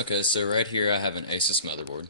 Okay, so right here I have an Asus motherboard,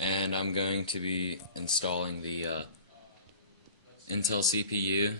and I'm going to be installing the Intel CPU,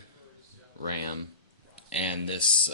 RAM, and this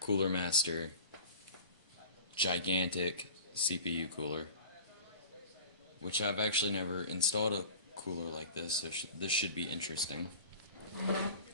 Cooler Master gigantic CPU cooler, which I've actually never installed a cooler like this, so this should be interesting.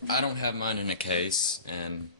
I don't have mine in a case, and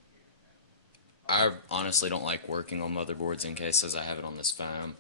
I honestly don't like working on motherboards in cases. I have it on this foam.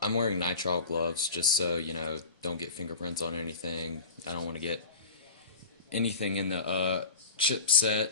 I'm wearing nitrile gloves just so, don't get fingerprints on anything. I don't want to get anything in the chipset,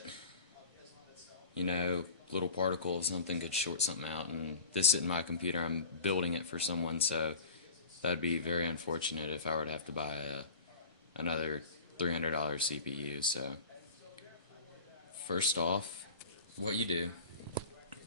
little particle of something could short something out. And this isn't my computer. I'm building it for someone, so that'd be very unfortunate if I were to have to buy another $300 CPU. So first off, what you do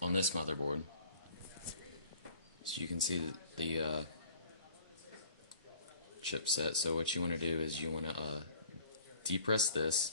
on this motherboard, so you can see the chipset. So what you want to do is you want to depress this,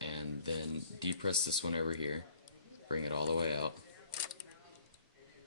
and then depress this one over here, bring it all the way out,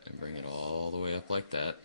and bring it all the way up like that,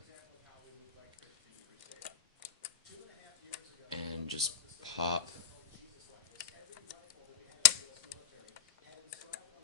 and just pop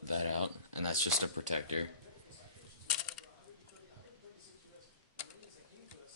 that out, and that's just a protector.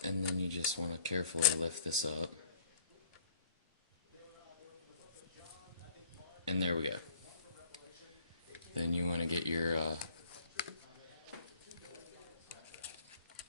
And then you just want to carefully lift this up, and there we go. Then you want to get your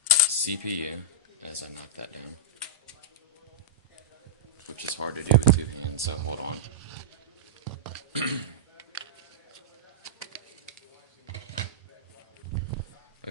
CPU, as I knock that down, which is hard to do with two hands, so hold on.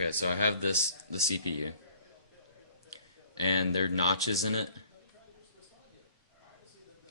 Okay, so I have the CPU, and there are notches in it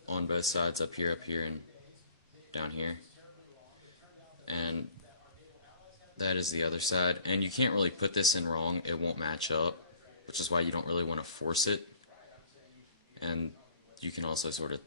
on both sides, up here, and down here. And that is the other side. And you can't really put this in wrong, it won't match up, which is why you don't really want to force it. And you can also sort of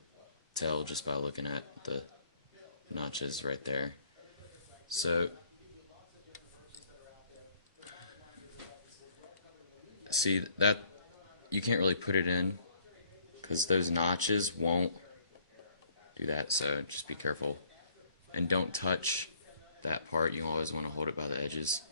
tell just by looking at the notches right there. So see that you can't really put it in because those notches won't do that, so just be careful and don't touch that part. You always want to hold it by the edges.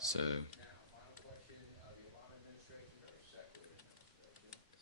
So,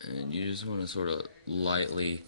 and you just want to sort of lightly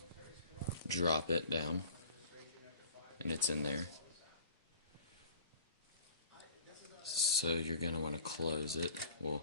drop it down, and it's in there. So you're going to want to close it. We'll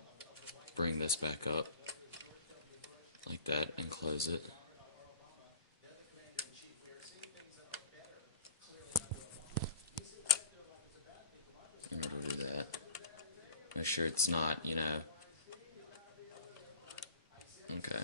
bring this back up like that and close it. In order to do that, make sure it's not, okay.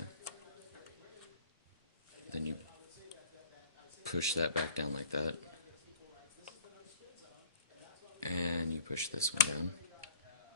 Then you push that back down like that. And you push this one down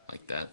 like that.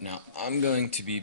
Now I'm going to be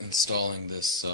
installing this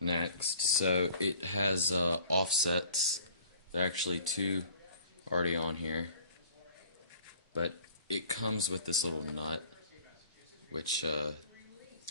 next. So it has offsets. There are actually two already on here, but it comes with this little nut which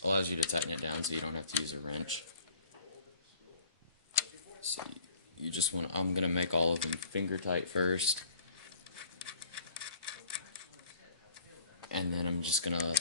allows you to tighten it down so you don't have to use a wrench. So you just want, I'm going to make all of them finger tight first, and then I'm just going to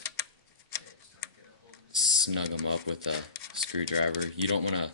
snug them up with a screwdriver. You don't want to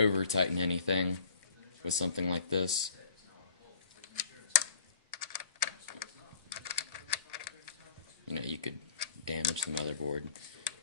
over tighten anything with something like this. You could damage the motherboard.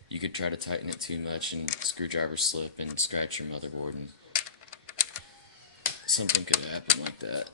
You could try to tighten it too much and screwdriver slip and scratch your motherboard, and something could happen like that.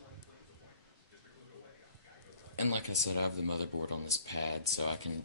And like I said, I have the motherboard on this pad, so I can,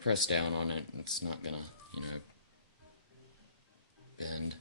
press down on it and it's not gonna, bend.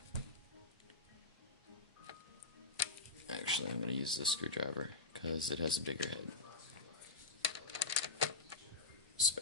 Actually, I'm gonna use this screwdriver because it has a bigger head. So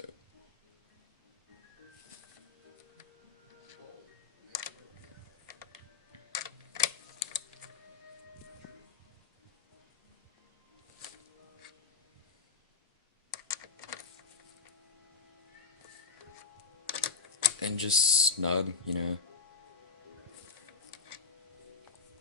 and just snug, you know.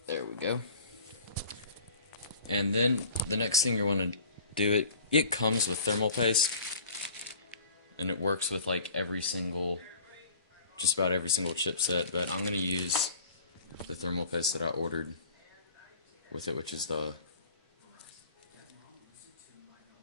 There we go. And then the next thing you want to do, it comes with thermal paste, and it works with like just about every single chipset, but I'm going to use the thermal paste that I ordered with it, which is the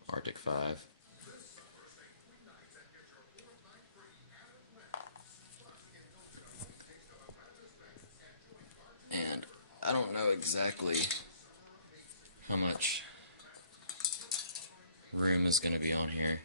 Arctic 5. And I don't know exactly how much room is going to be on here.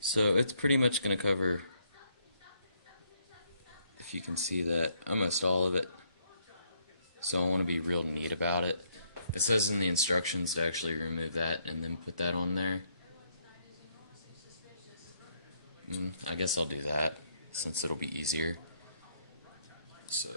So it's pretty much going to cover, if you can see that, almost all of it. So I want to be real neat about it. It says in the instructions to actually remove that and then put that on there. I guess I'll do that since it'll be easier. So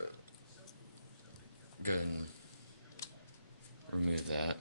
go ahead and remove that.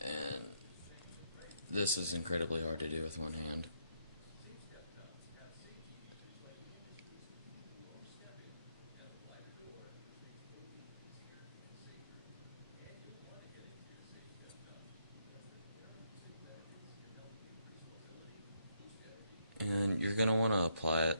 And this is incredibly hard to do with one hand. And you're going to want to apply it.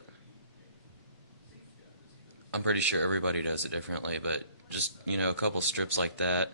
I'm pretty sure everybody does it differently, but just, you know, a couple strips like that,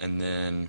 and then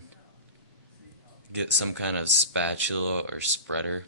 get some kind of spatula or spreader.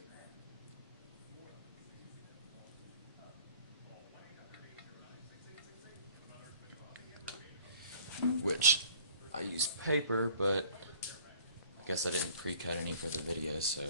Which I use paper, but I guess I didn't pre-cut any for the video, so.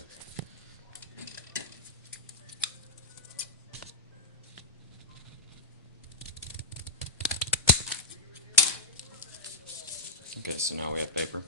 Okay, so now we have paper.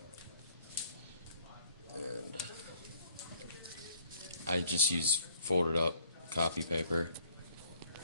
And I just use folded up copy paper.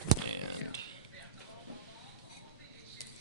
And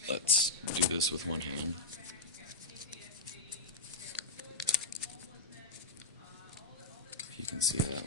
let's do this with one hand. If you can see that.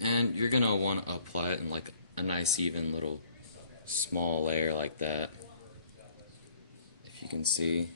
And you're gonna want to apply it in like a nice even little small layer like that. If you can see,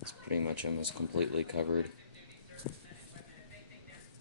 it's pretty much almost completely covered.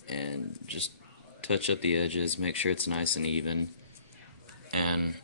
And just touch up the edges, make sure it's nice and even. And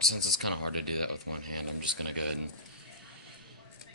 since it's kind of hard to do that with one hand, I'm just gonna go ahead and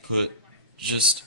put just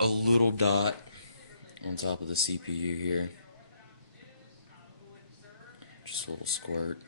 a little dot on top of the CPU here. Just a little squirt.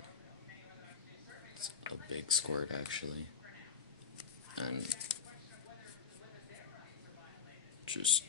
It's a big squirt actually. And just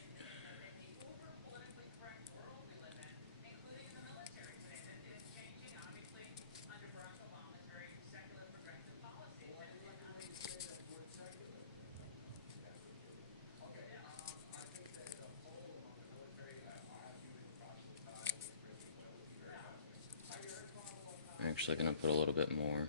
I'm actually gonna put a little bit more.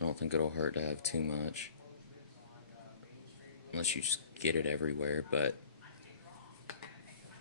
I don't think it'll hurt to have too much. unless you just get it everywhere, but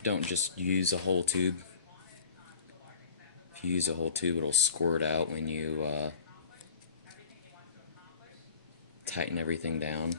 don't just use a whole tube. If you use a whole tube, it'll squirt out when you tighten everything down,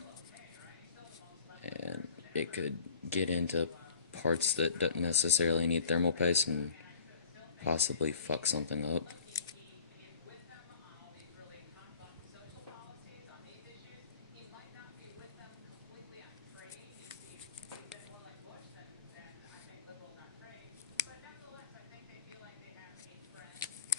and it could get into parts that don't necessarily need thermal paste and possibly fuck something up.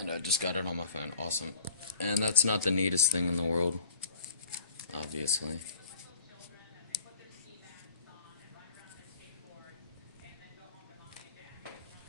And I just got it on my phone. Awesome. And that's not the neatest thing in the world, obviously.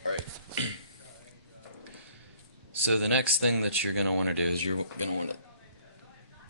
Alright. So the next thing that you're going to want to do is you're going to want to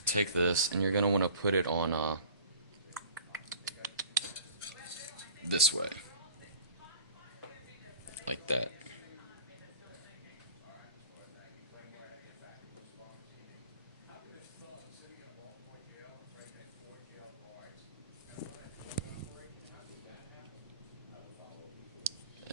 take this and you're going to want to put it on this way. Like that.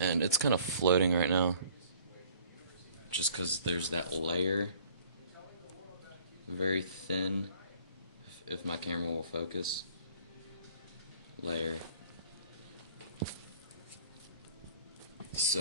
And it's kind of floating right now, just because there's that layer, very thin, if my camera will focus, layer. So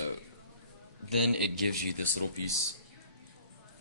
then it gives you this little piece,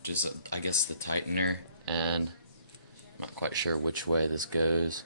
just I guess the tightener, and I'm not quite sure which way this goes,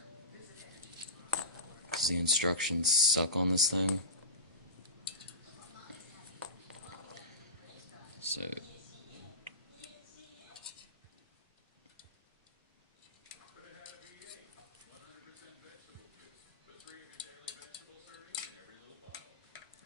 because the instructions suck on this thing. So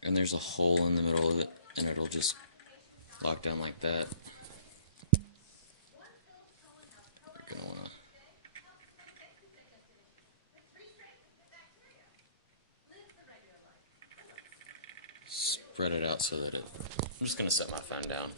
and there's a hole in the middle of it, and it'll just lock down like that. You're gonna wanna spread it out so that I'm just gonna set my phone down,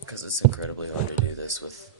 because it's incredibly hard to do this with.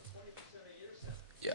Yeah.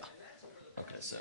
Okay, so.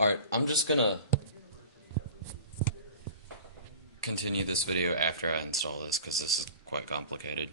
Alright, I'm just gonna continue this video after I install this, because this is quite complicated.